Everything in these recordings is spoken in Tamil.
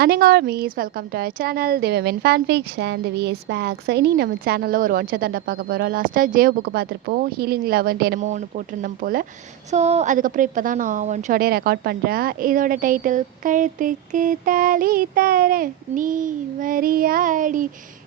Morning armies, welcome to our channel, The Women Fan Fiction, The VS Back. So இனி நம்ம சேனலில் ஒரு ஒன் ஷாட் பார்க்க போகிறோம். லாஸ்ட்டாக ஜேவ் புக்கு பார்த்துருப்போம், ஹீலிங் லெவன்ட் என்னமோ ஒன்று போட்டிருந்தோம் போல். ஸோ அதுக்கப்புறம் இப்போ தான் நான் ஒன் ஷாட்டே ரெக்கார்ட் பண்ணுறேன். இதோட டைட்டில் கழுத்துக்கு தாலி தரேன் நீ வரியாடி.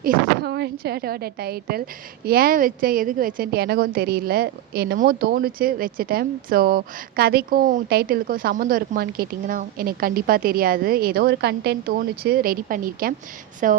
இதுதான் ஒன் ஷாட்டோட டைட்டில். ஏன் வச்சேன் எதுக்கு வச்சேன்ட்டு எனக்கும் தெரியல, என்னமோ தோணுச்சு வச்சுட்டேன். ஸோ கதைக்கும் டைட்டிலுக்கும் சம்மந்தம் இருக்குமான்னு கேட்டிங்கன்னா எனக்கு கண்டிப்பாக தெரியாது. ஏதோ ஒரு கண்டென்ட் தோணுச்சு, ரெடி பண்ணியிருக்கேன். ஸோ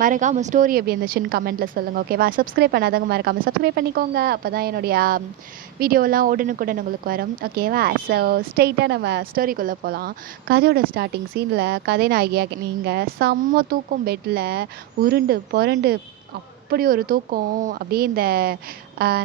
மறக்காமல் ஸ்டோரி எப்படி இருந்துச்சுன்னு கமெண்ட்டில் சொல்லுங்கள், ஓகேவா? சப்ஸ்கிரைப் பண்ணாதவங்க மறக்காமல் சப்ஸ்கிரைப் பண்ணிக்கோங்க, அப்போ தான் என்னுடைய வீடியோலாம் உடனுக்குடன் உங்களுக்கு வரும், ஓகேவா? ஸோ ஸ்ட்ரெயிட்டாக நம்ம ஸ்டோரிக்குள்ளே போகலாம். கதையோட ஸ்டார்டிங் சீனில் கதை நாயகியாக நீங்கள் செம்ம தூக்கம், பெட்டில் உருண்டு புரண்டு அப்படி ஒரு தூக்கம். அப்படியே இந்த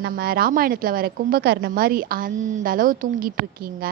நம்ம ராமாயணத்தில் வர கும்பகர்ணன் மாதிரி அந்த அளவு தூங்கிட்டு இருக்கீங்க.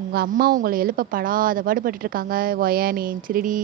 உங்கள் அம்மா உங்களை எழுப்ப படாத பாடுபட்டுருக்காங்க. ஒயன் ஏஞ்சிருடி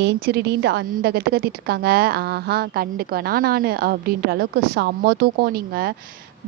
ஏஞ்சிருடின்ட்டு அந்த கத்திட்டு இருக்காங்க. ஆஹா கண்டுக்குவேனா நான் அப்படின்ற அளவுக்கு செம்ம தூக்கம். நீங்கள்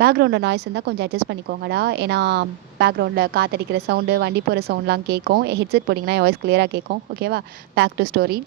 பேக்ரவுண்டில் நாய்ஸ் இருந்தால் கொஞ்சம் அட்ஜஸ்ட் பண்ணிக்கோங்கடா, ஏன்னா பேக்ரவுண்டில் காற்றடிக்கிற சவுண்டு, வண்டி போகிற சவுண்ட்லாம் கேட்கும். ஹெட்செட் போட்டிங்கன்னா வாய்ஸ் கிளியராக கேட்கும், ஓகேவா? Back to story.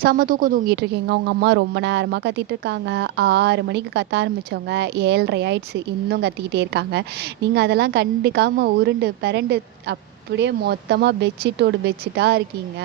செம்ம தூக்கம் தூங்கிட்டு இருக்கீங்க. உங்கள் அம்மா ரொம்ப நேரமாக கத்திட்டு இருக்காங்க. 6 மணிக்கு கத்த ஆரம்பித்தவங்க 7:30 ஆயிடுச்சு, இன்னும் கத்திக்கிட்டே இருக்காங்க. நீங்கள் அதெல்லாம் கண்டுக்காமல் உருண்டு பிறண்டு அப்படியே மொத்தமாக பெட்ஷீட்டோடு பெட்ஷீட்டாக இருக்கீங்க.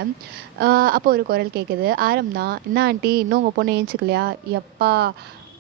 அப்போ ஒரு குரல் கேட்குது. ஆரம்பம் என்ன ஆண்டி, இன்னும் உங்கள் பொண்ணு ஏஞ்சிக்கலையா? எப்பா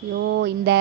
ஐயோ, இந்த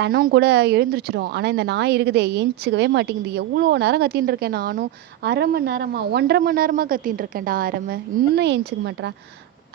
பெணம் கூட எழுந்திரிச்சிடும், ஆனால் இந்த நாய் இருக்குதே ஏஞ்சிக்கவே மாட்டேங்குது. எவ்வளோ நேரம் கத்தின்னு இருக்கேன் நானும், 1/2 மணி நேரமா 1.5 மணி நேரமாக கத்தின்னு இருக்கேன்டா ஆரம்பு, இன்னும் ஏஞ்சிக்க மாட்டேறா.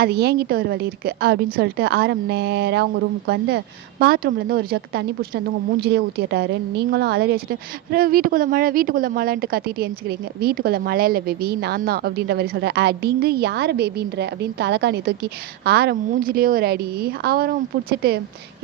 அது என்கிட்ட ஒரு வழி இருக்குது அப்படின்னு சொல்லிட்டு ஆரம் நேராக உங்கள் ரூமுக்கு வந்து பாத்ரூம்லேருந்து ஒரு ஜக்கு தண்ணி பிடிச்சிட்டு வந்து உங்கள் மூஞ்சிலே ஊற்றிடுறாரு. நீங்களும் அலறி வச்சுட்டு வீட்டுக்குள்ளே மழைன்ட்டு கத்திட்டு எழுச்சிக்கிறீங்க. வீட்டுக்குள்ளே மழை இல்லை பேபி, நான் தான் அப்படின்ற மாதிரி சொல்கிறேன். அடிங்கு யார் பேபின்ற அப்படின்னு தலைக்காணி தூக்கி ஆரம் மூஞ்சிலே ஒரு அடி. அவரும் பிடிச்சிட்டு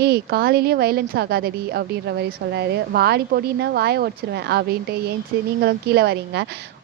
ஏய் காலையிலேயே வைலன்ஸ் ஆகாதடி அப்படின்ற மாதிரி சொல்கிறாரு. வாடி பொடின்னா வாயை உடச்சிருவேன் அப்படின்ட்டு ஏஞ்சி நீங்களும் கீழே வரீங்க.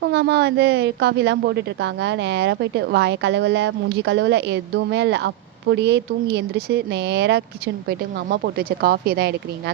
உங்கள் அம்மா வந்து காஃபிலாம் போட்டுட்ருக்காங்க. நேராக போயிட்டு வாயை கழுவலை, மூஞ்சி கழுவலை, எதுவுமே இல்லை. அப்படியே தூங்கி எந்திரிச்சு நேராக கிச்சனுக்கு போயிட்டு உங்கள் அம்மா போட்டு வச்ச காஃபியை தான் எடுக்கிறீங்க.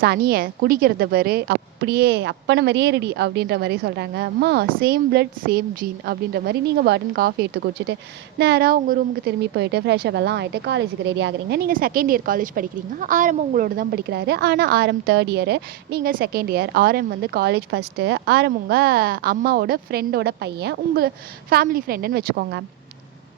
சனியை குடிக்கிறத பாரு, அப்படியே அப்பனை மாதிரியே ரெடி அப்படின்ற மாதிரி சொல்கிறாங்க. அம்மா சேம் பிளட் சேம் ஜீன் அப்படின்ற மாதிரி நீங்கள் பாட்டுன்னு காஃபி எடுத்து குடிச்சிட்டு நேராக உங்கள் ரூமுக்கு திரும்பி போயிட்டு ஃப்ரெஷ்ஷப் எல்லாம் ஆகிட்டு காலேஜுக்கு ரெடி ஆகுறீங்க. நீங்கள் செகண்ட் இயர் காலேஜ் படிக்கிறீங்க. ஆரம் உங்களோட தான் படிக்கிறாரு, ஆனால் ஆரம் தேர்ட் இயரு, நீங்கள் செகண்ட் இயர். ஆரம் வந்து காலேஜ் ஃபஸ்ட்டு. ஆரம் உங்கள் அம்மாவோட ஃப்ரெண்டோட பையன், உங்கள் ஃபேமிலி ஃப்ரெண்டுன்னு வச்சுக்கோங்க,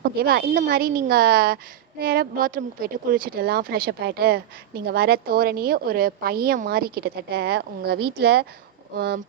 ஓகேவா? இந்த மாதிரி நீங்கள் நேராக பாத்ரூமுக்கு போயிட்டு குளிச்சுட்டுலாம் ஃப்ரெஷ்அப் ஆகிட்டு நீங்கள் வர தோரணையே ஒரு பையன் மாதிரி. கிட்டத்தட்ட உங்கள் வீட்டில்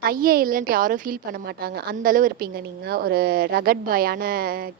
பையன் இல்லைன்ட்டு யாரும் ஃபீல் பண்ண மாட்டாங்க, அந்த அளவு இருப்பீங்க நீங்கள். ஒரு ரகட் பாயான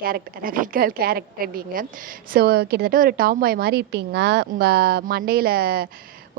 கேரக்டர், ரகட் கேர்ள் கேரக்டர் நீங்கள். ஸோ கிட்டத்தட்ட ஒரு டாம் பாய் மாதிரி இருப்பீங்க. உங்கள் மண்டையில்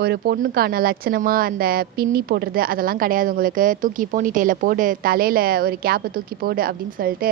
ஒரு பொண்ணுக்கான லட்சணமாக அந்த பின்னி போடுறது அதெல்லாம் கிடையாது உங்களுக்கு. தூக்கி போனிட்டெயிலில் போடு, தலையில் ஒரு கேப்பை தூக்கி போடு அப்படின்னு சொல்லிட்டு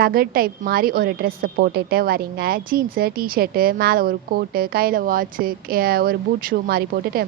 ரகட் டைப் மாதிரி ஒரு ட்ரெஸ்ஸை போட்டுட்டு வரீங்க. ஜீன்ஸு, டிஷர்ட்டு, மேலே ஒரு கோட்டு, கையில் வாட்ச்சு, ஒரு பூட் ஷூ மாதிரி போட்டுட்டு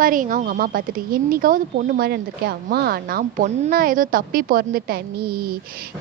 வரீங்க. அவங்க அம்மா பார்த்துட்டு என்னைக்காவது பொண்ணு மாதிரி இருந்திருக்கேன் அம்மா, நான் பொண்ணாக ஏதோ தப்பி பிறந்துட்டேன், நீ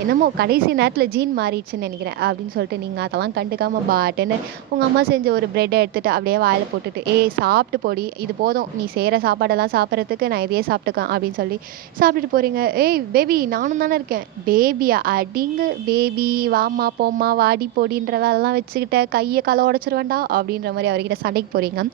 என்னமோ கடைசி நேரத்தில் ஜீன் மாறிடுச்சுன்னு நினைக்கிறேன் அப்படின்னு சொல்லிட்டு நீங்கள் அதெல்லாம் கண்டுக்காமல் பாட்டுன்னு உங்கள் அம்மா செஞ்ச ஒரு ப்ரெட்டை எடுத்துகிட்டு அப்படியே வாயில் போட்டுட்டு ஏய் சாப்பிட்டு போடி, இது போதும், நீ செய்கிற சாப்பாடெல்லாம் சாப்பிட்றதுக்கு நான் இதையே சாப்பிட்டுக்கேன் அப்படின்னு சொல்லி சாப்பிட்டுட்டு போகிறீங்க. ஏய் பேபி நானும் தானே இருக்கேன். பேபியா அடிங்கு, பேபி வாமா போம்மா வாடி பொடின்ற வேலைலாம் வச்சுக்கிட்ட கையை காலை உடச்சிருவேண்டா அப்படின்ற மாதிரி அவர்கிட்ட சண்டைக்கு போகிறீங்க.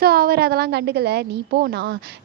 ஸோ அவர் அதெல்லாம் கண்டுக்கல. நீ போ,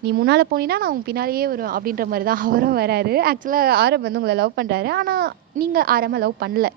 நீ முன்னால் போனீன்னா நான் உன் பின்னாலேயே வருவேன் அப்படின்ற மாதிரி தான் அவரும் வராரு. ஆக்சுவலாக ஆரப் வந்து உங்களை லவ் பண்ணுறாரு, ஆனால் நீங்கள் ஆரம்ப லவ் பண்ணல.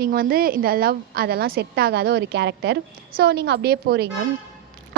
நீங்கள் வந்து இந்த லவ் அதெல்லாம் செட் ஆகாத ஒரு கேரக்டர். ஸோ நீங்கள் அப்படியே போகிறீங்க.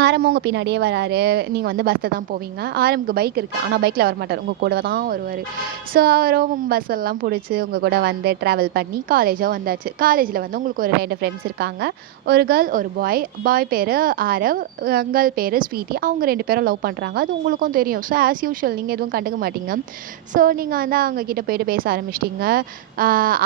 ஆரம்பம் உங்கள் பின்னாடியே வராரு. நீங்கள் வந்து பஸ்ஸில் தான் போவீங்க. ஆரம்புக்கு பைக் இருக்குது, ஆனால் பைக்கில் வரமாட்டார், உங்கள் கூட தான் வருவார். ஸோ அவரும் பஸ்ஸெல்லாம் பிடிச்சி உங்கள் கூட வந்து ட்ராவல் பண்ணி காலேஜாக வந்தாச்சு. காலேஜில் வந்து உங்களுக்கு ஒரு 2 ஃப்ரெண்ட்ஸ் இருக்காங்க, ஒரு கேர்ள் ஒரு பாய். பாய் பேர் ஆரவ், கேர்ள் பேர் ஸ்வீட்டி. அவங்க 2 பேரும் லவ் பண்ணுறாங்க, அது உங்களுக்கும் தெரியும். ஸோ ஆஸ் யூஷுவல் நீங்கள் எதுவும் கண்டுக்க மாட்டீங்க. ஸோ நீங்கள் வந்து அவங்கக்கிட்ட போய்ட்டு பேச ஆரம்பிச்சிட்டிங்க.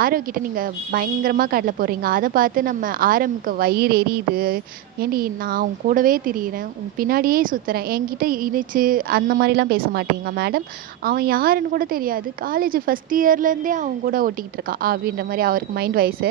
ஆரவ் கிட்ட நீங்கள் பயங்கரமாக கடலை போடுறீங்க. அதை பார்த்து நம்ம ஆரம்புக்கு வயிறு எரியுது. ஏண்டி நான் உன் கூடவே திரியிறேன், உன் பின்னாடியே சுத்துறேன், என்கிட்ட இடிச்சு அந்த மாதிரிலாம் பேச மாட்டீங்க மேடம். அவன் யாருன்னு கூட தெரியாது. காலேஜ் ஃபர்ஸ்ட் இயர்லேருந்தே அவன் கூட ஒட்டிக்கிட்டு இருக்கா அப்படின்ற மாதிரி அவருக்கு மைண்ட் வயசு.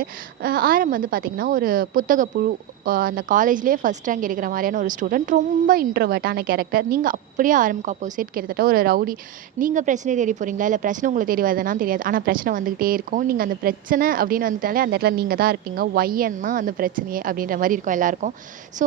ஆரம் வந்து பார்த்திங்கன்னா ஒரு புத்தக புழு. அந்த காலேஜ்லேயே ஃபர்ஸ்ட் ரேங்க் எடுக்கிற மாதிரியான ஒரு ஸ்டூடெண்ட். ரொம்ப இன்ட்ரோவர்ட்டான கேரக்டர். நீங்கள் அப்படியே ஆரம்புக்கு ஆப்போசிட், கிட்டத்தட்ட ஒரு ரவுடி. நீங்கள் பிரச்சனை தேடி போகிறீங்களா இல்லை பிரச்சனை உங்களை தேடி வருதுன்னா தெரியாது, ஆனால் பிரச்சனை வந்துக்கிட்டே இருக்கும். நீங்கள் அந்த பிரச்சனை அப்படின்னு வந்துட்டாலே அந்த இடத்துல நீங்கள் தான் இருப்பீங்க. ஒய்யன்னா அந்த பிரச்சனையே அப்படின்ற மாதிரி இருக்கும் எல்லாருக்கும். ஸோ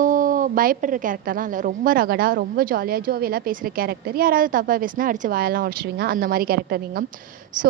பயப்படுற கேரக்டர்லாம் இல்லை, ரொம்ப ரகடாக ரொம்ப ஜாலியாக ஜோவியெல்லாம் பேசுகிற கேரக்டர். யாராவது தப்பாக பேசினா அடித்து வாயெல்லாம் உடச்சிடுவீங்க, அந்த மாதிரி கேரக்டர் நீங்கள். ஸோ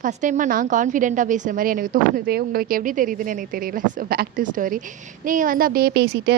ஃபஸ்ட் டைமாக நான் கான்ஃபிடென்ட்டாக பேசுகிற மாதிரி எனக்கு தோணுது. உங்களுக்கு எப்படி தெரியுதுன்னு எனக்கு தெரியல. So back to story. நீங்கள் வந்து அப்படியே பேசிட்டு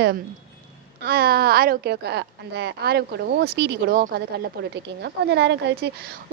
ஆரோக்கிய அந்த ஆரவ் கூடவும் ஸ்வீட்டி கூடவும் உட்காந்து கடலை போட்டுட்ருக்கீங்க. கொஞ்சம் நேரம் கழிச்சு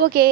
ஓகே,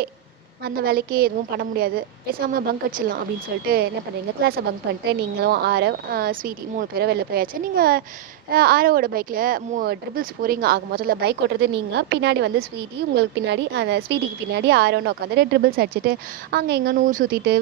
அந்த வேலைக்கு எதுவும் பண்ண முடியாது, பேசாமல் பங்க் அடிச்சிடலாம் அப்படின்னு சொல்லிட்டு என்ன பண்ணுறீங்க, கிளாஸை பங்க் பண்ணிட்டு நீங்களும் ஆரவ் ஸ்வீட்டி 3 பேரும் வெளில போயாச்சு. நீங்கள் ஆரவோட பைக்கில் ட்ரிபிள்ஸ் போகிறீங்க. ஆக முதல்ல பைக் ஓட்டுறது நீங்கள், பின்னாடி வந்து ஸ்வீட்டி, உங்களுக்கு பின்னாடி அந்த ஸ்வீட்டிக்கு பின்னாடி ஆரோன்னு உட்காந்துட்டு ட்ரிபிள்ஸ் அடிச்சுட்டு அங்கே எங்கேன்னு ஊர் சுற்றிட்டு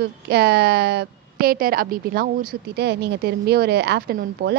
தேட்டர் அப்படி இப்படிலாம் ஊர் சுற்றிட்டு நீங்கள் திரும்பி ஒரு ஆஃப்டர்நூன் போல்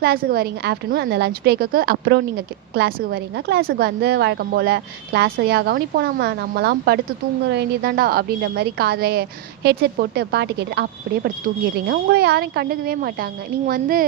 கிளாஸுக்கு வரீங்க. ஆஃப்டர்நூன் அந்த லஞ்ச் பிரேக்குக்கு அப்புறம் நீங்கள் கிளாஸுக்கு வரீங்க. கிளாஸுக்கு வந்து வழக்கம் போல் கிளாஸையா கவனிப்போம், நம்மலாம் படுத்து தூங்க வேண்டியதாண்டா அப்படின்ற மாதிரி காதில் ஹெட்செட் போட்டு பாட்டு கேட்டு அப்படியே படுத்து தூங்கிடுறீங்க. உங்களை யாரும் கண்டுக்கவே மாட்டாங்க. நீங்கள் வந்து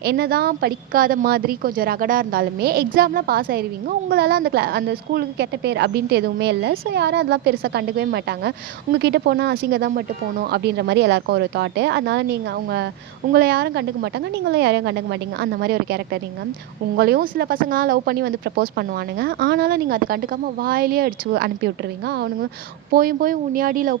என்ன தான் படிக்காத மாதிரி கொஞ்சம் ரகடாக இருந்தாலுமே எக்ஸாமில் பாஸ் ஆயிடுவீங்க. உங்களால் அந்த ஸ்கூலுக்கு கெட்ட பேர் அப்படின்ட்டு எதுவுமே இல்லை. ஸோ யாரும் அதெல்லாம் பெருசாக கண்டுக்கவே மாட்டாங்க. உங்ககிட்ட போனால் அசிங்க தான் மட்டும் போகணும் அப்படின்ற மாதிரி எல்லாருக்கும் ஒரு தாட்டு. அதனால் நீங்கள் உங்களை யாரும் கண்டுக்க மாட்டாங்க, நீங்களும் யாரையும் கண்டுக்க மாட்டீங்க. அந்த மாதிரி ஒரு கேரக்டர் நீங்கள். உங்களையும் சில பசங்களாம் லவ் பண்ணி வந்து ப்ரப்போஸ் பண்ணுவானுங்க. ஆனாலும் நீங்கள் அதை கண்டுக்காமல் வாயிலே அடிச்சு அனுப்பி விட்டுருவீங்க. அவனுங்க போய் உன்னையாடி லவ்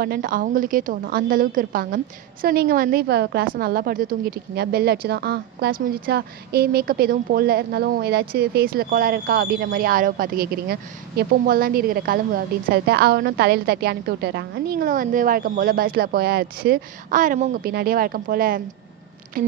பண்ணுன்ட்டு அவங்களுக்கே தோணும், அந்தளவுக்கு இருப்பாங்க. ஸோ நீங்கள் வந்து இப்போ கிளாஸில் நல்லா படுத்து தூங்கிட்டு இருக்கீங்க. பெல் அடிச்சு தான் கிளாஸ் முடிஞ்சிச்சா, மேக்கப் எதுவும் போடல, இருந்தாலும் ஏதாச்சும் ஃபேஸில் கோளாறு இருக்கா அப்படின்ற மாதிரி யாரோ பார்த்து கேட்குறீங்க. எப்பவும் போல் தாண்டி இருக்கிற கிளம்பு அப்படின்னு சொல்லிட்டு அவனும் தலையில் தட்டி அனுப்பி விட்டுறாங்க. நீங்களும் வந்து வழக்கம் போல் பஸ்ஸில் போயாச்சு. ஆரம்பம் உங்கள் பின்னாடியே வழக்கம் போல்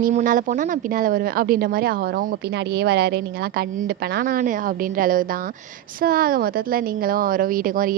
நீ முன்னால் போனால் நான் பின்னால் வருவேன் அப்படின்ற மாதிரி அவரும் உங்கள் பின்னாடியே வராரு. நீங்களாம் கண்டுப்பேனா நான் அப்படின்ற அளவு தான். ஸோ ஆக மொத்தத்தில் நீங்களும் அவரும் வீட்டுக்கும்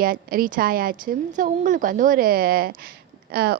ரீச் ஆயாச்சு. ஸோ உங்களுக்கு வந்து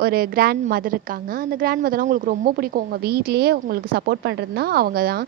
ஒரு கிராண்ட் மதர் இருக்காங்க. அந்த கிராண்ட் மதர்லாம் உங்களுக்கு ரொம்ப பிடிக்கும். உங்கள் வீட்லேயே உங்களுக்கு சப்போர்ட் பண்ணுறதுனா அவங்க தான்.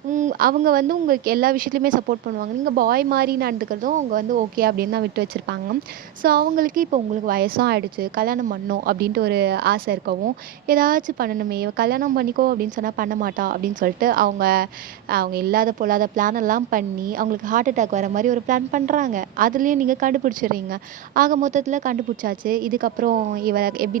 அவங்க வந்து உங்களுக்கு எல்லா விஷயத்துலையுமே சப்போர்ட் பண்ணுவாங்க. நீங்கள் பாய் மாதிரி நடந்துக்கிறதும் அவங்க வந்து ஓகே அப்படின்னு தான் விட்டு வச்சுருப்பாங்க. ஸோ அவங்களுக்கு இப்போ உங்களுக்கு வயசும் ஆகிடுச்சு, கல்யாணம் பண்ணணும் அப்படின்ட்டு ஒரு ஆசை இருக்கவும், ஏதாச்சும் பண்ணணுமே, கல்யாணம் பண்ணிக்கோ அப்படின்னு சொன்னால் பண்ண மாட்டா அப்படின்னு சொல்லிட்டு அவங்க இல்லாத பொல்லாத பிளான் எல்லாம் பண்ணி அவங்களுக்கு ஹார்ட் அட்டாக் வர மாதிரி ஒரு பிளான் பண்ணுறாங்க. அதுலேயும் நீங்கள் கண்டுபிடிச்சிடுறீங்க. ஆக மொத்தத்தில் கண்டுபிடிச்சாச்சு. இதுக்கப்புறம் இவரை எப்படிடா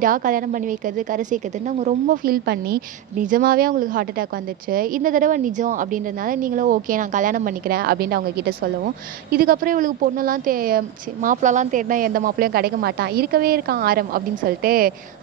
கல்யாணம் பண்ணி வைக்கிறது, கரை சேர்க்கிறதுன்னு அவங்க ரொம்ப ஃபீல் பண்ணி நிஜமாவே அவங்களுக்கு ஹார்ட் அட்டாக் வந்துச்சு. இந்த தடவை நிஜம் அப்படின்றதுனால நீங்களும் ஓகே நான் கல்யாணம் பண்ணிக்கிறேன் அப்படின்ட்டு அவங்க கிட்ட சொல்லவும், இதுக்கப்புறம் இவளுக்கு பொண்ணெல்லாம் மாப்பிள்ளலாம் தேடினா எந்த மாப்பிள்ளையும் கிடைக்க மாட்டான், இருக்கவே இருக்கான் ஆரம் அப்படின்னு சொல்லிட்டு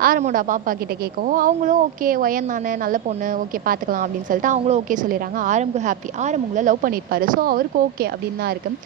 ஆரமோட அப்பா கிட்ட கேட்கவும், அவங்களும் ஓகே ஒயன் தானே நல்ல பொண்ணு, ஓகே பார்த்துக்கலாம் அப்படின்னு சொல்லிட்டு அவங்களும் ஓகே சொல்லிடுறாங்க. ஆரம்புக்கு ஹாப்பி. ஆரம் உங்களை லவ் பண்ணியிருப்பாரு. ஸோ அவருக்கு ஓகே அப்படின்னு தான் இருக்கு.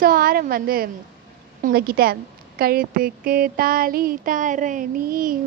ஸோ ஆரம் வந்து உங்ககிட்ட கழுத்துக்கு தாலி தார நீ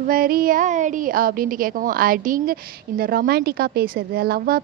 வரியாடி அப்படின்ட்டு கேட்கவும், அடிங்க இந்த ரொமான்டிக்காக பேசுறது, லவ்வாக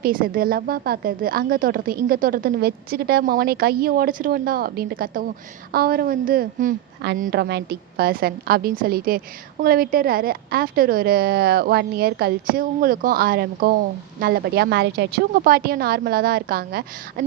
பார்க்கறது, அங்கே தொடுறது இங்கே தொடுறதுன்னு வச்சுக்கிட்ட மவனை கையை உடச்சிருவேண்டா அப்படின்ட்டு கத்தவும், அவரை வந்து அன்ரொமான்டிக் பர்சன் அப்படின்னு சொல்லிட்டு உங்களை விட்டுறாரு. ஆஃப்டர் ஒரு 1 இயர் கழித்து உங்களுக்கும் ஆரம்புக்கும் நல்லபடியாக மேரேஜ் ஆகிடுச்சு. உங்கள் பாட்டியும் நார்மலாக தான் இருக்காங்க.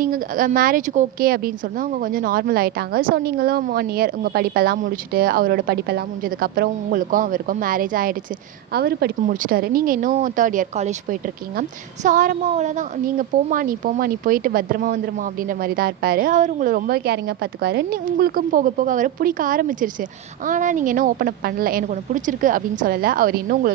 நீங்கள் மேரேஜுக்கு ஓகே அப்படின்னு சொன்னால் அவங்க கொஞ்சம் நார்மல் ஆகிட்டாங்க. ஸோ நீங்களும் 1 இயர் உங்கள் படிப்பெல்லாம் முடிச்சுட்டு அவரோட படிப்பெல்லாம் முடிஞ்சதுக்கப்புறம் உங்களுக்கும் அவருக்கும் மேரேஜ் ஆகிடுச்சு. அவர் படிப்பு முடிச்சிட்டாரு, நீங்கள் இன்னும் 3rd இயர் காலேஜ் போயிட்டுருக்கீங்க. ஸோ ஆரம்பம் அவ்வளோதான், நீங்கள் போமா நீ போயிட்டு பத்திரமா வந்துடுமா அப்படின்ற மாதிரி தான் இருப்பார். அவர் உங்களை ரொம்ப கேரிங்காக பார்த்துக்குவார். உங்களுக்கும் போக போக அவரை பிடிக்க ஆரம்பிச்சிருச்சு. ஆனால் நீங்கள் இன்னும் ஓப்பன் அப் பண்ணல, எனக்கு ஒன்று பிடிச்சிருக்கு அப்படின்னு சொல்லலை. அவர் இன்னும் உங்களை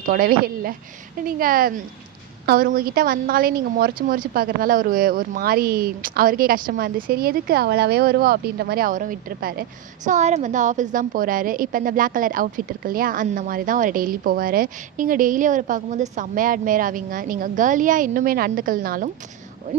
தொடவே இல்லை. நீங்கள் அவர் உங்ககிட்ட வந்தாலே நீங்கள் முறைச்சி பார்க்குறதுனால ஒரு மாதிரி அவருக்கே கஷ்டமாக இருந்து, சரி எதுக்கு அவளாவே வருவா அப்படின்ற மாதிரி அவரும் விட்டுருப்பாரு. ஸோ ஆரம் வந்து ஆஃபீஸ் தான் போகிறாரு. இப்போ இந்த பிளாக் கலர் அவுட்ஃபிட் இருக்கு இல்லையா, அந்த மாதிரி தான் அவர் டெய்லி போவார். நீங்கள் டெய்லி அவரை பார்க்கும்போது செம்மையாக அட்மையர் ஆவீங்க. நீங்கள் கேர்லியாக இன்னுமே நடந்துக்கலனாலும்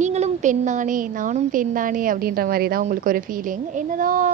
நீங்களும் பெண் தானே நானும் பெண் தானே அப்படின்ற மாதிரி தான் உங்களுக்கு ஒரு ஃபீலிங். என்னதான்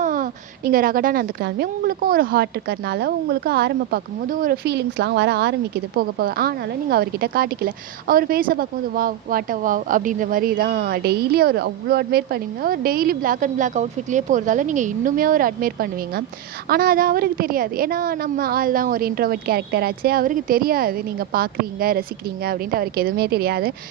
நீங்கள் ரகடாக நடந்துக்கினாலுமே உங்களுக்கும் ஒரு ஹார்ட் இருக்கிறதுனால உங்களுக்கு ஆரம்பம் பார்க்கும்போது ஒரு ஃபீலிங்ஸ்லாம் வர ஆரம்பிக்குது போக போக. ஆனாலும் நீங்கள் அவர்கிட்ட காட்டிக்கல. அவர் ஃபேஸை பார்க்கும்போது வாட் அப்படின்ற மாதிரி தான் டெய்லி அவர் அவ்வளோ அட்மையர் பண்ணுவீங்க. அவர் டெய்லி பிளாக் அண்ட் பிளாக் அவுட்ஃபிட்லேயே போகிறதால நீங்கள் இன்னுமே அவர் அட்மையர் பண்ணுவீங்க. ஆனால் அது அவருக்கு தெரியாது. ஏன்னா நம்ம ஆள் தான் ஒரு இன்ட்ரோவர்ட் கேரக்டர் ஆச்சு. அவருக்கு தெரியாது நீங்கள் பார்க்குறீங்க ரசிக்கிறீங்க அப்படின்ட்டு அவருக்கு எதுவுமே தெரியாது.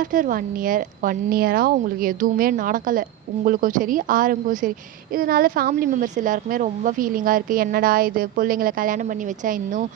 ஆஃப்டர் 1 இயர் 1 இயரா உங்களுக்கு எதுவுமே நடக்கல. உங்களுக்கும் சரி, ஆரம்க்கும் சரி. இதனால ஃபேமிலி மெம்பர்ஸ் எல்லாருக்குமே ரொம்ப ஃபீலிங்கா இருக்கு. என்னடா இது பிள்ளைங்கள கல்யாணம் பண்ணி வச்சா இன்னும்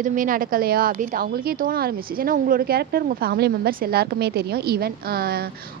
எதுவுமே நடக்கலையா? அப்படின்ட்டு அவங்களுக்கே தோண ஆரம்பிச்சுச்சு. ஏன்னா உங்களோட கேரக்டர் உங்க ஃபேமிலி மெம்பர்ஸ் எல்லாருக்குமே தெரியும். ஈவன்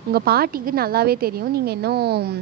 உங்க பாட்டிக்கு நல்லாவே தெரியும். நீங்க இன்னும்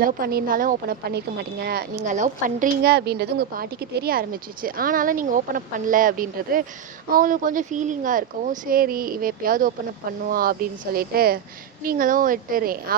லவ் பண்ணியிருந்தாலும் ஓப்பன் அப் பண்ணியிருக்க மாட்டீங்க. நீங்க லவ் பண்றீங்க அப்படின்றது உங்க பாட்டிக்கு தெரிய ஆரம்பிச்சுச்சு. ஆனாலும் நீங்க ஓப்பன் அப் பண்ணல அப்படின்றது அவங்களுக்கு கொஞ்சம் ஃபீலிங்கா இருக்கும். சரி இவ எப்பயாவது ஓப்பன் அப் பண்ணுவா அப்படின்னு சொல்லிட்டு நீங்களும்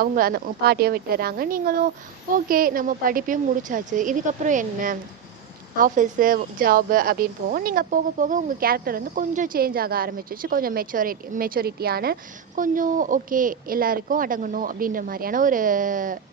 அவங்க அந்த உங்க பாட்டியும் விட்டுர்றாங்க. நீங்களும் ஓகே நம்ம படிப்பையும் முடிச்சாச்சு. இதுக்கப்புறம் என்ன? ஆஃபீஸு, ஜாபு அப்படின்னு போகும். நீங்க போக போக உங்க கேரக்டர் வந்து கொஞ்சம் சேஞ்ச் ஆக ஆரம்பிச்சுச்சு. கொஞ்சம் மெச்சூரிட்டியான கொஞ்சம் ஓகே எல்லாருக்கும் அடங்கணும் அப்படின்ற மாதிரியான ஒரு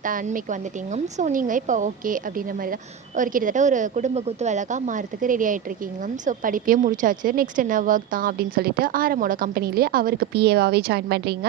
தன்மைக்கு வந்துட்டீங்க. ஸோ நீங்க இப்போ ஓகே அப்படின்ற மாதிரி தான் ஒரு கிட்டத்தட்ட ஒரு குடும்ப குத்து விளக்கா மாறத்துக்கு ரெடி ஆகிட்டு இருக்கீங்க. ஸோ படிப்பையும் முடிச்சாச்சு. நெக்ஸ்ட் என்ன ஒர்க் தான் அப்படின்னு சொல்லிட்டு ஆரமோட கம்பெனிலேயே அவருக்கு பிஏவாகவே ஜாயின் பண்ணுறீங்க.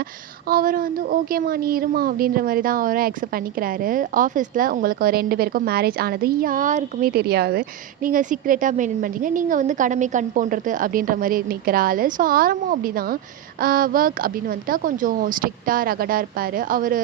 அவரும் வந்து ஓகேம்மா நீ இருமா அப்படின்ற மாதிரி தான் அவரும் அக்செப்ட் பண்ணிக்கிறாரு. ஆஃபீஸில் உங்களுக்கு 2 பேருக்கும் மேரேஜ் ஆனது யாருக்குமே தெரியாது. நீங்கள் சீக்ரெட்டாக மெயின்டைன் பண்ணுறீங்க. நீங்கள் வந்து கடமை கண் போன்றது அப்படின்ற மாதிரி நிற்கிற ஆள். ஸோ ஆரம்பம் அப்படி தான் ஒர்க் அப்படின்னு வந்துட்டா கொஞ்சம் ஸ்ட்ரிக்டாக ரகடாக இருப்பார். அவர்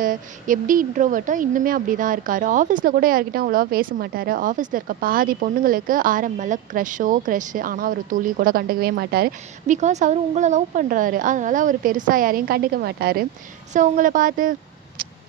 எப்படி இன்ட்ரோவர்ட்டோ இன்னுமே அப்படி தான் இருக்கார். ஆஃபீஸில் கூட யார்கிட்டயும் அவ்வளோவா பேச மாட்டார். ஆஃபீஸில் இருக்க பாதி பொண்ணுங்களுக்கு மேலே க்ரஷ்ஷு. ஆனால் அவர் துளி கூட கண்டுக்கவே மாட்டார். பிகாஸ் அவர் உங்களை லவ் பண்ணுறாரு. அதனால் அவர் பெருசாக யாரையும் கண்டுக்க மாட்டார். ஸோ உங்களை பார்த்து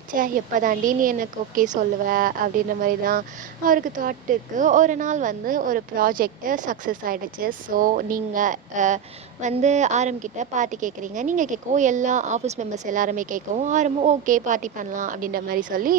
ச்சே எப்போ தாண்டி நீ எனக்கு ஓகே சொல்லுவ அப்படின்ற மாதிரி தான் அவருக்கு தாட் இருக்குது. ஒரு நாள் வந்து ஒரு ப்ராஜெக்ட்டு சக்ஸஸ் ஆகிடுச்சு. ஸோ நீங்கள் வந்து ஆரம்பிக்கிட்ட பார்ட்டி கேட்குறீங்க. நீங்கள் கேட்கவும் எல்லா ஆஃபீஸ் மெம்பர்ஸ் எல்லாருமே கேட்கவும் ஆரம்பம் ஓகே பார்ட்டி பண்ணலாம் அப்படின்ற மாதிரி சொல்லி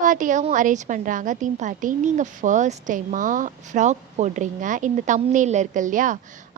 பார்ட்டியாகவும் அரேஞ்ச் பண்ணுறாங்க. Theme party. நீங்கள் ஃபர்ஸ்ட் டைமாக ஃப்ராக் போடுறீங்க. இந்த தம்ப்நெயில்ல இருக்கு இல்லையா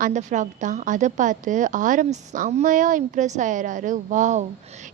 அந்த ஃப்ராக் தான். அதை பார்த்து செம்மையாக இம்ப்ரெஸ் ஆயிடுறாரு. வாவ்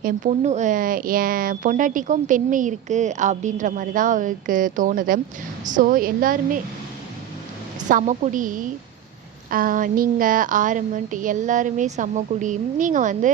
என் பொண்டாட்டிக்கும் பெண்மை இருக்குது அப்படின்ற மாதிரி தான் அவருக்கு தோணுது. ஸோ எல்லாருமே சமக்குடி நீங்கள் ஆரம்பன்ட்டு எல்லாருமே சமக்குடி. நீங்கள் வந்து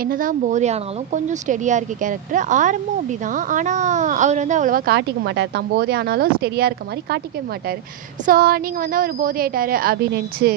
என்னதான் போதை ஆனாலும் கொஞ்சம் ஸ்டெடியாக இருக்க கேரக்டர். ஆரம்பம் அப்படி தான். ஆனால் அவர் வந்து அவ்வளோவா காட்டிக்க மாட்டார். தான் போதை ஆனாலும் ஸ்டெடியாக இருக்க மாதிரி காட்டிக்கவே மாட்டார். ஸோ நீங்கள் வந்து அவர் போதை ஆயிட்டார் அப்படின்னு நினச்சி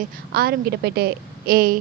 ஆரம்பிக்கிட்ட போயிட்டு ஏய்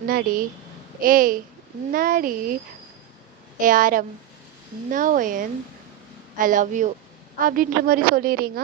என்னாடி ஏய் என்னாடி ஏ ஆரம் நோயன் ஐ லவ் யூ அப்படின்ற மாதிரி சொல்லிடுறீங்க.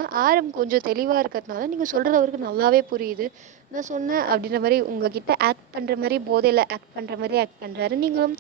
கொஞ்சம் தெளிவாக இருக்கிறதுனால நீங்கள் சொல்கிறது அவருக்கு நல்லாவே புரியுது. நான் சொன்னேன் அப்படின்ற மாதிரி உங்ககிட்ட ஆக்ட் பண்ணுற மாதிரி போதையில் ஆக்ட் பண்ணுற மாதிரி ஆக்ட் பண்ணுறாரு. நீங்களும்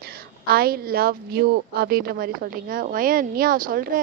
ஐ லவ் யூ அப்படின்ற மாதிரி சொல்கிறீங்க. வயன் நீயா சொல்கிற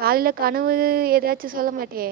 காலையில் கனவு ஏதாச்சும் சொல்ல மாட்டியே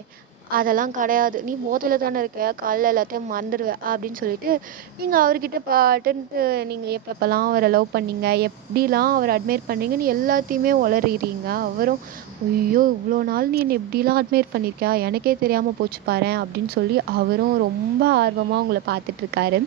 அதெல்லாம் கிடையாது. நீ போதையில் தானே இருக்க காலைல எல்லாத்தையும் மறந்துடுவ அப்படின்னு சொல்லிட்டு நீங்கள் அவர்கிட்ட பாட்டுன்ட்டு நீங்கள் எப்பப்பெல்லாம் அவரை லவ் பண்ணீங்க எப்படிலாம் அவரை அட்மையர் பண்ணீங்கன்னு எல்லாத்தையுமே உளறிறீங்க. அவரும் ஐயோ இவ்வளோ நாள் நீ என்னை எப்படிலாம் அட்மையர் பண்ணியிருக்கியா எனக்கே தெரியாமல் போச்சு பாரேன் அப்படின்னு சொல்லி அவரும் ரொம்ப ஆர்வமாக உங்களை பார்த்துட்ருக்காரு.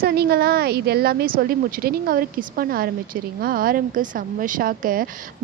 ஸோ நீங்களாம் இது எல்லாமே சொல்லி முடிச்சுட்டு நீங்கள் அவரை கிஸ் பண்ண ஆரம்பிச்சிடுறீங்க. ஆரம்புக்கு செம்ம ஷாக்கு.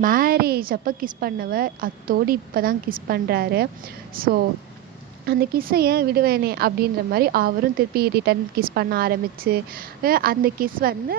மேரேஜ் அப்போ கிஸ் பண்ணவர் அத்தோடு இப்போ தான் கிஸ் பண்ணுறாரு. ஸோ அந்த கிஸ்ஸை ஏன் விடுவேனே அப்படின்ற மாதிரி அவரும் திருப்பி ரிட்டன் கிஸ் பண்ண ஆரம்பிச்சு அந்த கிஸ் வந்து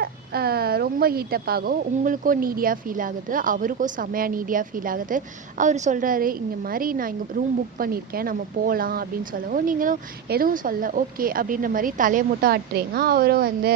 ரொம்ப ஹீட்டப் ஆகும். உங்களுக்கும் நீடியாக ஃபீல் ஆகுது. அவருக்கும் செம்மையாக நீடியாக ஃபீல் ஆகுது. அவர் சொல்கிறாரு இங்கே மாதிரி நான் இங்கே ரூம் புக் பண்ணியிருக்கேன் நம்ம போகலாம் அப்படின்னு சொல்லவும் நீங்களும் எதுவும் சொல்ல ஓகே அப்படின்ற மாதிரி தலையை மட்டும் ஆட்டுறீங்க. அவரும் வந்து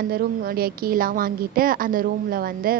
அந்த ரூமுடைய கீலாம் வாங்கிட்டு அந்த ரூமில் வந்து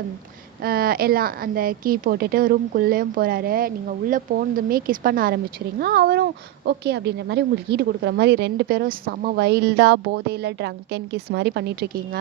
எல்லாம் அந்த கீ போட்டுட்டு ரூம்குள்ளேயும் போகிறாரு. நீங்கள் உள்ளே போனதுமே கிஸ் பண்ண ஆரம்பிச்சிடுறீங்க. அவரும் ஓகே அப்படின்ற மாதிரி உங்களுக்கு ஈடு கொடுக்குற மாதிரி 2 பேரும் செம்ம வைல்டாக போதையில் ட்ரங்க் அண்ட் கிஸ் மாதிரி பண்ணிகிட்ருக்கீங்க.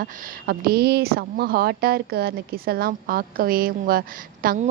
அப்படியே செம்ம ஹாட்டாக இருக்குது அந்த கிஸ் எல்லாம் பார்க்கவே. உங்கள்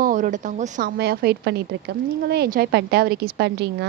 அவரோட தங்கம் செம்மையாக ஃபைட் பண்ணிகிட்ருக்கு. நீங்களும் என்ஜாய் பண்ணிட்டு அவர் கிஸ் பண்ணுறீங்க.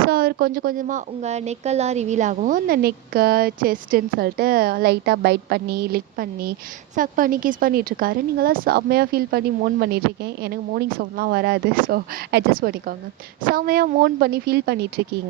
ஸோ அவர் கொஞ்சம் கொஞ்சமாக உங்கள் நெக்கெல்லாம் ரிவீல் ஆகும். இந்த நெக்கு செஸ்ட்டுன்னு சொல்லிட்டு லைட்டாக பைட் பண்ணி லிக் பண்ணி சக் பண்ணி கிஸ் பண்ணிகிட்ருக்காரு. நீங்களாம் செம்மையாக ஃபீல் பண்ணி மோன் பண்ணிகிட்ருக்கேன். எனக்கு மோர்னிங் சவுண்ட்லாம் வராது. ஸோ அட்ஜஸ்ட் பண்ணிக்கோங்க. செம்மையாக மோன் பண்ணி ஃபீல் பண்ணிகிட்ருக்கீங்க.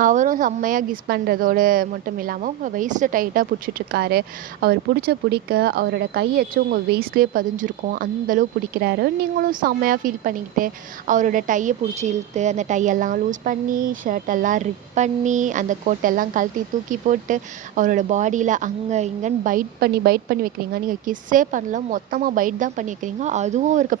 அவரும் செம்மையாக கிஸ் பண்ணுறதோடு மட்டும் இல்லாமல் உங்கள் வெயிஸ்ட்டை டைட்டாக பிடிச்சிட்ருக்காரு. அவர் பிடிக்க அவரோட கையச்சும் உங்கள் வெயிஸ்ட்லேயே பதிஞ்சிருக்கும். அந்தளவு பிடிக்கிறாரு. நீங்களும் செம்மையாக ஃபீல் பண்ணிக்கிட்டு அவரோட டையை பிடிச்சி இழுத்து அந்த டையெல்லாம் லூஸ் பண்ணி ஷர்ட்டெல்லாம் ரிப் பண்ணி அந்த கோட்டெல்லாம் கழட்டி தூக்கி போட்டு அவரோட பாடியில் அங்கே இங்கேன்னு பைட் பண்ணி வைக்கிறீங்க. நீங்கள் கிஸ்ஸே பண்ணல மொத்தமாக பைட் தான் பண்ணி வைக்கிறீங்க. அதுவும் அவருக்கு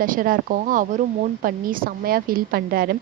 ப்ளஷராக இருக்கும். அவரும் மோன் பண்ணி செம்மையாக ஃபீல் பண்ணுறாரு.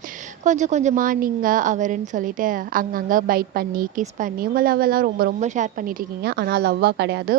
கொஞ்சம் கொஞ்சமாக நீங்கள் அவருன்னு சொல்லிட்டு அங்கங்கே பைட் பண்ணி கிஸ் பண்ணி உங்கள் லவ்வெல்லாம் ரொம்ப ரொம்ப ஷேர் பண்ணிகிட்ருக்கீங்க. ஆனால் லவ்வாக கிடையாது,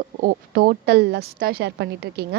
டோட்டல் லஸ்ட்டாக ஷேர் பண்ணிகிட்ருக்கீங்க.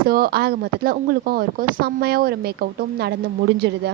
ஸோ ஆக மொத்தத்தில் உங்களுக்கும் அவருக்கும் செம்மையாக ஒரு மேக் அவுட்டும் நடந்து முடிஞ்சிடுது.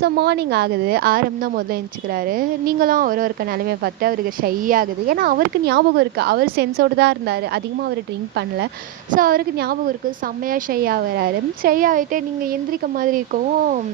ஸோ மார்னிங் ஆகுது, ஆரம் தான் முதல்ல எழுந்திரிச்சுக்கிறாரு. நீங்களும் அவர் இருக்க நிலைமையை பார்த்துட்டு அவருக்கு ஷை ஆகுது. ஏன்னா அவருக்கு ஞாபகம் இருக்குது, அவர் சென்ஸோடு தான் இருந்தார், அதிகமாக அவர் ட்ரிங்க் பண்ணல. ஸோ அவருக்கு ஞாபகம் இருக்குது, செம்மையாக ஷை ஆகிறாரு. ஷை ஆகிட்டு நீங்கள் எந்திரிக்க மாதிரி இருக்கவும்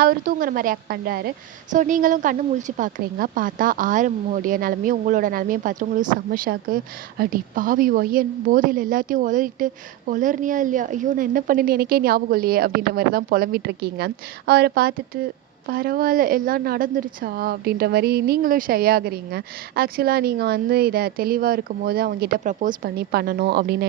அவர் தூங்குற மாதிரி ஆக்ட் பண்ணுறாரு. ஸோ நீங்களும் கண்ணு முழிச்சு பார்க்குறீங்க. பார்த்தா ஆரம்போடைய நிலமையும் உங்களோட நிலமையும் பார்த்துட்டு உங்களுக்கு செம்ம ஷாக்கு. அடி பாவி ஒய்யன், போதையில் எல்லாத்தையும் உளறிட்டு உளர்னியா இல்லையா, ஐயோ நான் என்ன பண்ணேன்னு எனக்கே ஞாபகம் இல்லையே அப்படின்ற மாதிரி தான் புலம்பிட்டு இருக்கீங்க. அவரை பார்த்துட்டு பரவாயில்ல எல்லாம் நடந்துருச்சா அப்படின்ற மாதிரி நீங்களும் ஷை ஆகுறீங்க. ஆக்சுவலாக நீங்கள் வந்து இதை தெளிவாக இருக்கும்போது அவங்ககிட்ட ப்ரப்போஸ் பண்ணணும் அப்படின்னு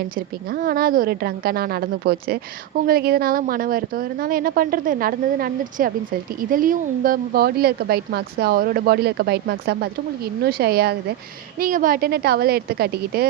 நினச்சிருப்பீங்க. ஆனால் அது ஒரு ட்ரங்கனாக நடந்து போச்சு. உங்களுக்கு இதனால் மன வருத்தம் இருந்தாலும் என்ன பண்ணுறது, நடந்தது நடந்துருச்சு அப்படின்னு சொல்லிட்டு இதுலேயும் உங்கள் பாடியில் இருக்க பைட் மார்க்ஸ் அவரோட பாடியில் இருக்க பைட் மார்க்ஸ்லாம் பார்த்துட்டு உங்களுக்கு இன்னும் ஷை ஆகுது. நீங்கள் பாட்டுன்னு டவலை எடுத்து கட்டிக்கிட்டு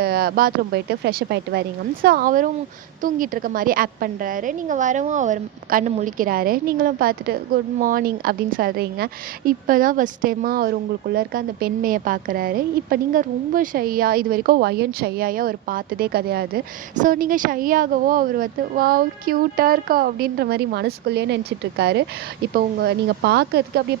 பாத்ரூம் போயிட்டு ஃப்ரெஷ்அப் ஆகிட்டு வரீங்க. ஸோ அவரும் தூங்கிட்டு இருக்க மாதிரி ஆக்ட் பண்ணுறாரு. நீங்கள் வரவும் அவர் கண்ணு முழிக்கிறாரு. நீங்களும் பார்த்துட்டு குட் மார்னிங் அப்படின்னு சொல்கிறீங்க. இப்போ தான் ஃபஸ்ட் டைமாக அவர் உங்களுக்குள்ளே இருக்க அந்த பெண்மையை பார்க்குறாரு. இப்போ நீங்கள் ரொம்ப ஷையாக, இது வரைக்கும் ஒயன் ஷையாக அவர் பார்த்ததே கிடையாது. ஸோ நீங்கள் ஷையாகவோ அவர் வந்து வாவ் க்யூட்டாக இருக்கா அப்படின்ற மாதிரி மனசுக்குள்ளேயே நினச்சிட்டு இருக்காரு. இப்போ நீங்கள் பார்க்கறதுக்கு அப்படியே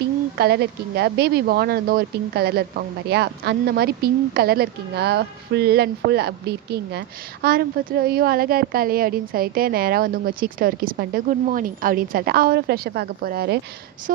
பிங்க் கலரில் இருக்கீங்க. பேபி பார்ன் இருந்தோம் ஒரு பிங்க் கலரில் இருப்பாங்க பாரியா, அந்த மாதிரி பிங்க் கலரில் இருக்கீங்க. ஃபுல் அண்ட் ஃபுல் அப்படி இருக்கீங்க. ஆரம்பத்தில் ஐயோ அழகாக இருக்காளே அப்படின்னு சொல்லிட்டு நேராக வந்து உங்கள் சீக்ஸில் ஒரு கிஸ் பண்ணிட்டு குட் மார்னிங் அப்படின்னு சொல்லிட்டு அவரும் ஃப்ரெஷ்அப் ஆக போகிறாரு. ஸோ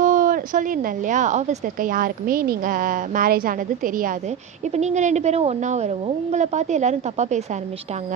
சொல்லியிருந்தேன் இல்லையா, ஆஃபீஸில் இருக்க யாருக்குமே நீங்கள் மேரேஜ் ஆனது தெரியாது. இப்போ நீங்கள் 2 பேரும் ஒன்றா வரவும் உங்களை பார்த்து எல்லோரும் தப்பாக பேச ஆரம்பிச்சிட்டாங்க.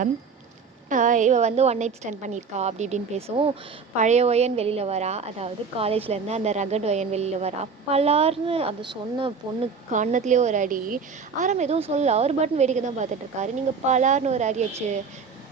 இவ வந்து ஒன் நைட் ஸ்டாண்ட் பண்ணியிருக்கா அப்படி இப்படின்னு பேசவும் பழைய ஒயன் வெளியில் வரா, அதாவது காலேஜ்லேருந்து அந்த ரகட் ஒயன் வெளியில் வரா. பலார்னு அந்த சொன்ன பொண்ணு கன்னத்துலேயே ஒரு அடி. ஆரம் எதுவும் சொல்லல, அவர் பாட்டுன்னு வேடிக்கை தான் பார்த்துட்ருக்காரு. நீங்கள் பலார்னு ஒரு அடி வச்சு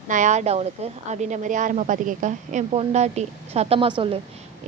நான் யார் டவுனுக்கு அப்படின்ற மாதிரி ஆரம்ப பார்த்து கேட்க, என் பொண்டாட்டி, சத்தமாக சொல்லு,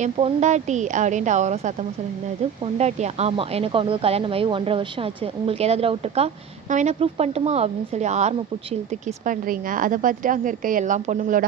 என் பொண்டாட்டி அப்படின்ட்டு அவரும் சத்தமாக சொல்லியிருந்தாரு. பொண்டாட்டியா? ஆமாம், எனக்கு அவனுக்கு கல்யாணம் ஆகி 1.5 வருஷம் ஆச்சு. உங்களுக்கு ஏதாவது டவுட் இருக்கா? நான் வேணா ப்ரூஃப் பண்ணட்டுமா அப்படின்னு சொல்லி ஆரம்ப பிடிச்சி இழுத்து கிஸ் பண்ணுறீங்க. அதை பார்த்துட்டு அங்கே இருக்க எல்லா பொண்ணுங்களோட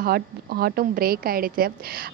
ஹார்ட்டும் பிரேக் ஆகிடுச்சு.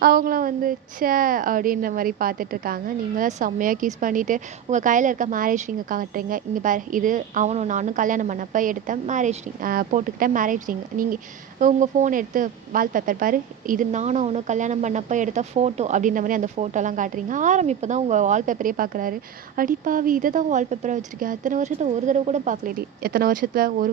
அவங்களும் வந்து ச்சே அப்படின்ற மாதிரி பார்த்துட்ருக்காங்க. நீங்களும் செம்மையாக கிஸ் பண்ணிவிட்டு உங்கள் கையில் இருக்க மேரேஜ் ரிங்கை காட்டுறீங்க. இங்கே பாரு, இது அவனும் நானும் கல்யாணம் பண்ணப்போ எடுத்த மேரேஜ் ரிங், போட்டுக்கிட்ட மேரேஜ் ரிங். நீங்கள் உங்கள் ஃபோன் எடுத்து வால்பேப்பர் பாரு, இது நானும் அவனும் கல்யாணம் பண்ணப்போ எடுத்த ஃபோட்டோ அப்படின்ற மாதிரி அந்த ஃபோட்டோலாம் காட்டுறீங்க. இப்போ தான் உங்கள் வால்பேப்பரே பார்க்குறாரு. அடிப்பாவி, இதை தான் வால்பேப்பராக வச்சுருக்கேன், அத்தனை வருஷத்தில் ஒரு தடவை கூட பார்க்கலடி. எத்தனை வருஷத்தில்? 1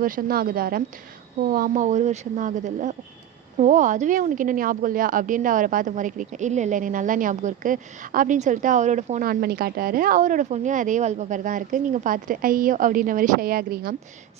வருஷம் தான் ஆகுது ஆரம். ஓ ஆமாம், 1 வருஷம் தான் ஆகுது இல்லை. ஓ அதுவே உனக்கு இன்னும் ஞாபகம் இல்லையா அப்படின்ட்டு அவரை பார்த்து முறைக்கிறீங்க. இல்லை எனக்கு நல்லா ஞாபகம் இருக்குது அப்படின்னு சொல்லிட்டு அவரோட ஃபோனை ஆன் பண்ணி காட்டுறாரு. அவரோட ஃபோன்லேயும் அதே வால்பேப்பர் தான் இருக்குது. நீங்கள் பார்த்துட்டு ஐயோ அப்படின்ற மாதிரி ஷை ஆகுறீங்க.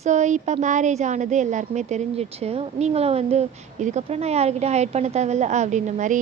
ஸோ இப்போ மேரேஜ் ஆனது எல்லாருக்குமே தெரிஞ்சிடுச்சு. நீங்களும் வந்து இதுக்கப்புறம் நான் யாருக்கிட்ட ஹைட் பண்ண தேவையில்ல அப்படின்ற மாதிரி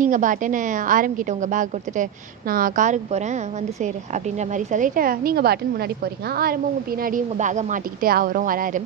நீங்கள் பாட்டுன்னு ஆரம்பிக்கிட்ட உங்கள் பேக் கொடுத்துட்டு நான் காருக்கு போகிறேன் வந்து சேரு அப்படின்ற மாதிரி சொல்லிவிட்டு நீங்கள் பாட்டுன்னு முன்னாடி போகிறீங்க. ஆரம்பம் உங்கள் பின்னாடி உங்கள் பேக்கை மாட்டிக்கிட்டு அவரும் வராரு.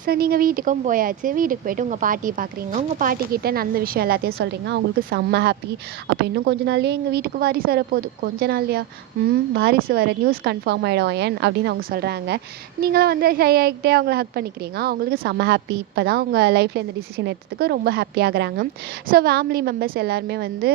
ஸோ நீங்கள் வீட்டுக்கும் போயாச்சு. வீட்டுக்கு போய்ட்டு உங்கள் பாட்டியை பார்க்குறீங்க. உங்கள் பாட்டிக்கிட்ட நடந்த விஷயம் எல்லாத்தையும் சொல்கிறீங்க. அவங்களுக்கு செம்ம ஹாப்பி. அப்போ இன்னும் கொஞ்ச நாள்லேயே எங்கள் வீட்டுக்கு வாரிசு வரப்போகுது. கொஞ்ச நாள்லையா? வாரிசு வர நியூஸ் கன்ஃபார்ம் ஆகிடும் ஏன் அப்படின்னு அவங்க சொல்கிறாங்க. நீங்களும் வந்து ஷை ஆகிக்கிட்டே அவங்கள ஹக் பண்ணிக்கிறீங்க. அவங்களுக்கு செம்ம ஹாப்பி. இப்போ தான் உங்கள் லைஃப்பில் இந்த டிசிஷன் எடுத்ததுக்கு ரொம்ப ஹாப்பியாகிறாங்க. ஸோ ஃபேமிலி மெம்பர்ஸ் எல்லாருமே வந்து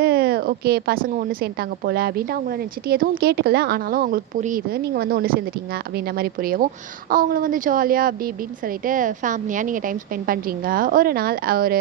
ஓகே பசங்க ஒன்று சேர்ந்துட்டாங்க போல் அப்படின்ட்டு அவங்கள நினச்சிட்டு எதுவும் கேட்டுக்கல. ஆனாலும் அவங்களுக்கு புரியுது நீங்கள் வந்து ஒன்று சேர்ந்துட்டீங்க அப்படின்ற மாதிரி புரியவும் அவங்களும் வந்து ஜாலியாக அப்படி இப்படின்னு சொல்லிட்டு ஃபேமிலியாக நீங்கள் டைம் ஸ்பெண்ட் பண்ணுறீங்க. ஒரு நாள் ஒரு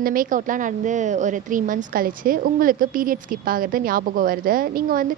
இந்த மேக் அவுட்லாம் நடந்து ஒரு 3 months கழிச்சு உங்களுக்கு பீரியட் ஸ்கிப் ஆகிறது ஞாபகம் வருது. நீங்கள் வந்து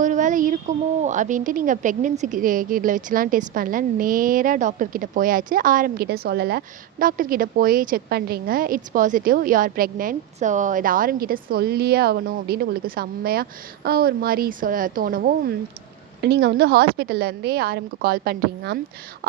ஒரு வேளை இருக்குமோ அப்படின்ட்டு நீங்கள் ப்ரெக்னென்சி கிட்ட வச்சுலாம் டெஸ்ட் பண்ணல, நேராக டாக்டர்கிட்ட போயாச்சு. ஆரம்பிக்கிட்ட சொல்லலை. டாக்டர்கிட்ட போய் செக் பண்ணுறீங்க. It's positive, you are pregnant. So இது ஆரம்பிக்கிட்ட சொல்லியே ஆகணும் அப்படின்னு உங்களுக்கு செம்மையாக ஒரு மாதிரி தோணவும் நீங்கள் வந்து ஹாஸ்பிட்டல்லேருந்தே ஆரம்புக்கு கால் பண்ணுறீங்க.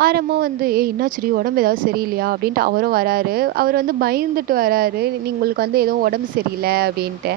ஆரம்பம் வந்து என்னாச்சுடி, உடம்பு ஏதாவது சரியில்லையா அப்படின்ட்டு அவரும் வராரு. அவர் வந்து பயந்துட்டு வராரு, உங்களுக்கு வந்து எதுவும் உடம்பு சரியில்லை அப்படின்ட்டு.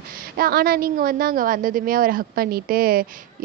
ஆனால் நீங்கள் வந்து அங்கே வந்ததுமே அவரை ஹக் பண்ணிவிட்டு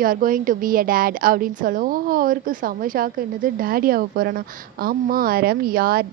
you are going to be a date அப்படின்னு சொல்லவும் அவருக்கு செம்ம ஷாக்கு. என்னது டேடி ஆக போகிறேன்னா? ஆமாம் ஆரம், யார்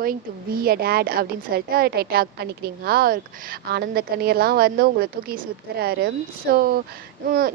going to be a date அப்படின்னு சொல்லிட்டு அவர் டைட்டாக ஹக் பண்ணிக்கிறீங்க. அவருக்கு ஆனந்த கண்ணீர்லாம் வந்து உங்களை தூக்கி சுத்துறாரு. ஸோ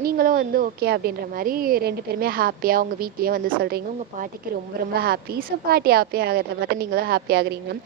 நீங்களும் வந்து ஓகே அப்படின்ற மாதிரி 2 பேருமே ஹாப்பியாக உங்கள் வீட்லேயே வந்து சொல்கிறீங்க. உங்கள் பாட்டிக்கு ரொம்ப ரொம்ப ஹாப்பி. ஸோ பாட்டி ஹாப்பி ஆகிறத பார்த்து நீங்களும் ஹாப்பி ஆகுறீங்க.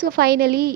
So finally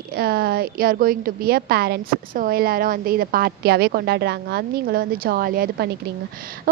you are going to be a parents. So எல்லோரும் வந்து இதை பார்ட்டியாகவே கொண்டாடுறாங்க. நீங்களும் வந்து ஜாலியாக இது பண்ணிக்கிறீங்க.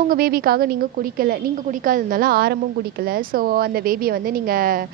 உங்கள் பேபிக்காக நீங்கள் குடிக்கலை, நீங்கள் குடிக்காததுனால ஆரம்பம் குடிக்கலை. ஸோ அந்த பேபியை வந்து நீங்கள்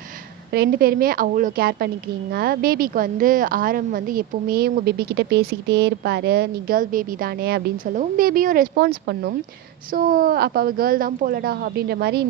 2 பேருமே அவ்வளோ கேர் பண்ணிக்கிறீங்க. பேபிக்கு வந்து ஆரம் வந்து எப்போவுமே உங்கள் பேபிக்கிட்ட பேசிக்கிட்டே இருப்பார். நீ கேர்ள் பேபி தானே அப்படின்னு சொல்லவும் பேபியும் ரெஸ்பான்ஸ் பண்ணும். ஸோ அப்போ அவள் கேர்ள் தான் போலடா அப்படின்ற மாதிரி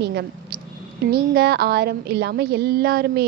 நீங்கள் ஆரம் இல்லாமல் எல்லாருமே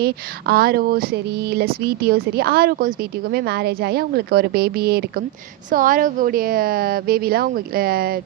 ஆரோவோ சரி இல்லை ஸ்வீட்டியோ சரி, ஆரோக்கும் ஸ்வீட்டிக்குமே மேரேஜ் ஆகி அவங்களுக்கு ஒரு பேபியே இருக்கும். ஸோ ஆரோவுடைய பேபிலாம் அவங்க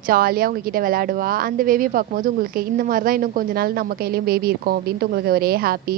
ஜாலியாக உங்ககிட்ட விளையாடுவா. அந்த பேபியை பார்க்கும்போது உங்களுக்கு இந்த மாதிரி தான் இன்னும் கொஞ்ச நாள் நம்ம கையிலையும் பேபி இருக்கும் அப்படின்ட்டு உங்களுக்கு ஒரே ஹாப்பி.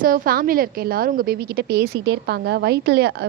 ஸோ ஃபேமிலியில் இருக்க எல்லோரும் உங்கள் பேபிக்கிட்ட பேசிக்கிட்டே இருப்பாங்க.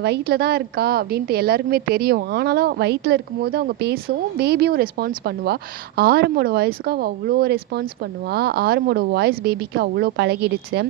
வயிற்றில் தான் இருக்கா அப்படின்ட்டு எல்லாருக்குமே தெரியும். ஆனாலும் வயிற்றில் இருக்கும்போது அவங்க பேசும், பேபியும் ரெஸ்பான்ஸ் பண்ணுவாள். ஆரமோட வாய்ஸுக்கு அவள் அவ்வளோ ரெஸ்பான்ஸ் பண்ணுவாள். ஆரமோட வாய்ஸ் பேபிக்கு அவ்வளோ பழகிடுச்சு.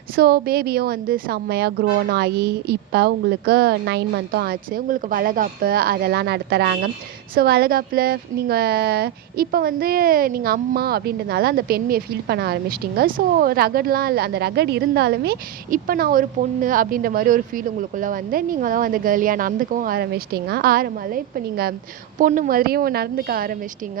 ஸோ பேபியும் வந்து செம்மையாக க்ரோன் ஆகி இப்போ உங்களுக்கு 9 மந்த்தும் ஆச்சு. உங்களுக்கு வளைகாப்பு அதெல்லாம் நடத்துகிறாங்க. ஸோ வளைகாப்பில் நீங்கள் இப்போ வந்து நீங்கள் அம்மா அப்படின்றதுனால அந்த பெண்மையை ஃபீல் பண்ண ஆரம்பிச்சிட்டிங்க. ஸோ ரகட்லாம் இல்லை, அந்த ரகட் இருந்தாலுமே இப்போ நான் ஒரு பொண்ணு அப்படின்ற மாதிரி ஒரு ஃபீல் உங்களுக்குள்ளே வந்து நீங்களும் வந்து கேர்லியாக நடந்துக்கவும் ஆரம்பிச்சிட்டிங்க. ஆரமால் இப்போ நீங்கள் பொண்ணு மாதிரியும் நடந்துக்க ஆரம்பிச்சிட்டிங்க.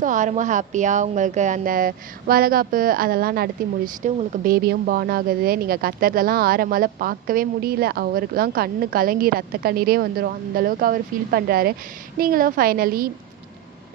ஸோ ஆரமாக ஹாப்பியாக உங்களுக்கு அந்த வளைகாப்பு அதெல்லாம் நடத்தி முடிச்சுட்டு உங்களுக்கு பேபியும் பார்ன் ஆகுது. நீங்கள் கத்துறதெல்லாம் ஆரமால் பார்க்கவே முடியல. அவருக்கெல்லாம் கண்ணு கலங்கி ரத்த கண்ணீரே வந்துடும். அந்தளவுக்கு அவர் ஃபீல் பண்ணுறாரு. நீங்களும் ஃபைனலி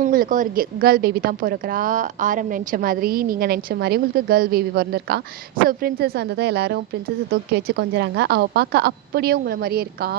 உங்களுக்கு ஒரு கேர்ள் பேபி தான் பிறக்கிறா. ஆரம் நினச்ச மாதிரி, நீங்கள் நினச்ச மாதிரி உங்களுக்கு கேர்ள் பேபி பிறந்திருக்கா. ஸோ பிரின்சஸ் வந்ததும் எல்லோரும் பிரின்சஸை தூக்கி வச்சு கொஞ்சுறாங்க. அவள் பார்க்க அப்படியே உங்களை மாதிரியே இருக்கா,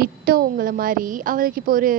டிட்டோ உங்களை மாதிரி. அவளுக்கு இப்போ ஒரு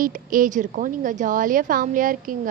8 ஏஜ் இருக்கும். நீங்கள் ஜாலியாக ஃபேமிலியாக இருக்கீங்க.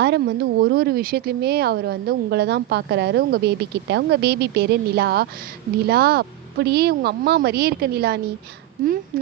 ஆரம் வந்து ஒரு விஷயத்துலையுமே அவர் வந்து உங்களை தான் பார்க்குறாரு. உங்கள் பேபிக்கிட்ட உங்கள் பேபி பேர் நிலா. நிலா அப்படியே உங்கள் அம்மா மாதிரியே இருக்க நிலா நீ.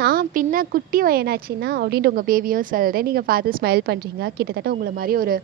நான் பின்ன குட்டி வயனாச்சின்னா அப்படின்ட்டு உங்கள் பேபியும் சொல்கிறேன். நீங்கள் பார்த்து ஸ்மைல் பண்ணுறீங்க. கிட்டத்தட்ட உங்களை மாதிரி ஒரு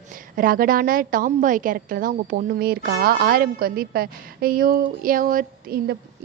ரகடான டாம் பாய் கேரக்டரில் தான் உங்கள் பொண்ணுமே இருக்கா. ஆரம்க்கு வந்து இப்போ ஐயோ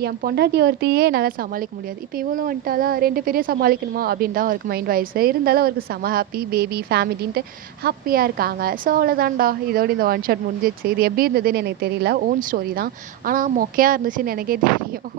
என் பொண்டாட்டி ஒருத்தையே என்னால் சமாளிக்க முடியாது, இப்போ இவ்வளோ வந்துட்டாலா 2 பேரையும் சமாளிக்கணுமா அப்படின்னு தான் அவருக்கு மைண்ட் வாய்ஸ். இருந்தாலும் அவருக்கு செம ஹாப்பி, பேபி ஃபேமிலின்ட்டு ஹாப்பியாக இருக்காங்க. ஸோ அவ்வளோதான்டா, இதோடு இந்த ஒன் ஷாட் முடிஞ்சிச்சு. இது எப்படி இருந்ததுன்னு எனக்கு தெரியல, ஓன் ஸ்டோரி தான். ஆனால் மொக்கையாக இருந்துச்சுன்னு எனக்கே தெரியும்.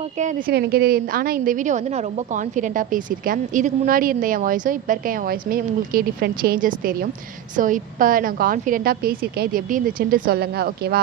மொக்கையாக இருந்துச்சுன்னு எனக்கே தெரியும். ஆனால் இந்த வீடியோ வந்து நான் ரொம்ப கான்ஃபிடென்ட்டாக பேசியிருக்கேன். இதுக்கு முன்னாடி இருந்த என் வாய்ஸும் இப்போ இருக்க என் வாய்ஸுமே உங்களுக்கே டிஃப்ரெண்ட் சேஞ்சஸ் தெரியும். ஸோ இப்போ நான் கான்ஃபிடென்ட்டாக பேசியிருக்கேன். இது எப்படி இருந்துச்சுன்ட்டு சொல்லுங்கள், ஓகேவா?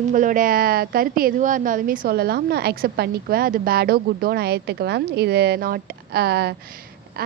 உங்களோட கருத்து எதுவாக இருந்தாலுமே சொல்லலாம், நான் அக்செப்ட் பண்ணிக்குவேன். அது பேடோ குட்டோ நான் ஏற்றுக்குவேன். இது நாட்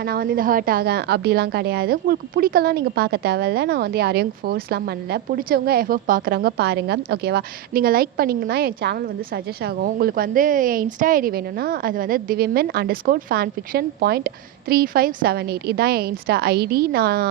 நான் வந்து இந்த ஹர்ட் ஆகேன் அப்படிலாம் கிடையாது. உங்களுக்கு பிடிக்கலாம், நீங்கள் பார்க்க தேவையில்ல. நான் வந்து யாரையும் ஃபோர்ஸ்லாம் பண்ணல. பிடிச்சவங்க எஃப்எஃப் பார்க்குறவங்க பாருங்கள், ஓகேவா? நீங்கள் லைக் பண்ணிங்கன்னா என் சேனல் வந்து சஜஸ்ட் ஆகும். உங்களுக்கு வந்து என் இன்ஸ்டா ஐடி வேணும்னா அது வந்து thewomen_fanfiction.3578 இதுதான் என் இன்ஸ்டா ஐடி. நான்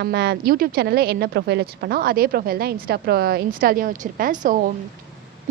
நம்ம யூடியூப் சேனலில் என்ன ப்ரொஃபைல் வச்சுருப்பேனோ அதே ப்ரொஃபைல் தான் இன்ஸ்டாலையும் வச்சுருப்பேன். ஸோ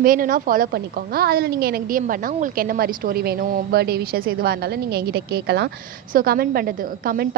வேணும்னா ஃபாலோ பண்ணிக்கோங்க. அதில் நீங்கள் எனக்கு டிஎம் பண்ணால் உங்களுக்கு என்ன மாதிரி ஸ்டோரி வேணும், பர்த்டே விஷஸ் எதுவாக இருந்தாலும் நீங்கள் என்கிட்ட கேட்கலாம். ஸோ கமெண்ட்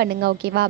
பண்ணுங்கள், ஓகேவா?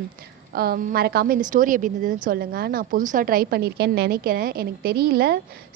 மறக்காமல் இந்த ஸ்டோரி எப்படி இருந்ததுன்னு சொல்லுங்கள். நான் புதுசாக ட்ரை பண்ணியிருக்கேன்னு நினைக்கிறேன், எனக்கு தெரியல.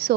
ஸோ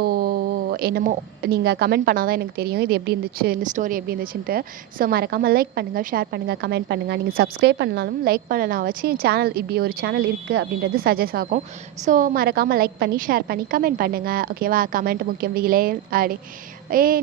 என்னமோ நீங்கள் கமெண்ட் பண்ணால் தான் எனக்கு தெரியும் இது எப்படி இருந்துச்சு, இந்த ஸ்டோரி எப்படி இருந்துச்சுன்ட்டு. ஸோ மறக்காமல் லைக் பண்ணுங்கள், ஷேர் பண்ணுங்கள், கமெண்ட் பண்ணுங்கள். நீங்கள் சப்ஸ்கிரைப் பண்ணாலும் லைக் பண்ணலாம் வச்சு என் சேனல் இப்படி ஒரு சேனல் இருக்குது அப்படின்றது சஜஸ்ட் ஆகும். ஸோ மறக்காமல் லைக் பண்ணி ஷேர் பண்ணி கமெண்ட் பண்ணுங்கள், ஓகேவா? கமெண்ட் முக்கியம் வீலே அப்படி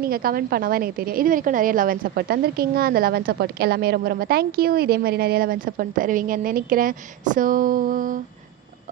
நீங்கள் கமெண்ட் பண்ணால் தான் எனக்கு தெரியும். இது வரைக்கும் நிறைய லவ் அண்ட் சப்போர்ட் தந்திருக்கீங்க. அந்த லவ் அண்ட் சப்போர்ட்டுக்கு எல்லாமே ரொம்ப ரொம்ப தேங்க்யூ. இதே மாதிரி நிறைய லவ் அண்ட் சப்போர்ட் தருவீங்கன்னு நினைக்கிறேன். ஸோ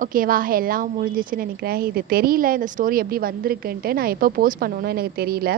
ஓகேவா, எல்லாம் முடிஞ்சிச்சுன்னு நினைக்கிறேன். இது தெரியல இந்த ஸ்டோரி எப்படி வந்திருக்குன்ட்டு. நான் எப்போ போஸ்ட் பண்ணணும்னு எனக்கு தெரியல.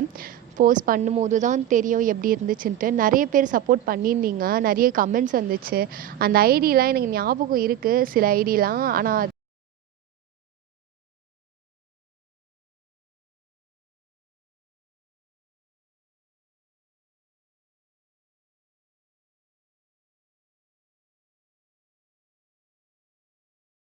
போஸ்ட் பண்ணும்போது தான் தெரியும் எப்படி இருந்துச்சுன்ட்டு. நிறைய பேர் சப்போர்ட் பண்ணியிருந்தீங்க, நிறைய கமெண்ட்ஸ் வந்துச்சு. அந்த ஐடியெலாம் எனக்கு ஞாபகம் இருக்குது, சில ஐடியெலாம். ஆனால்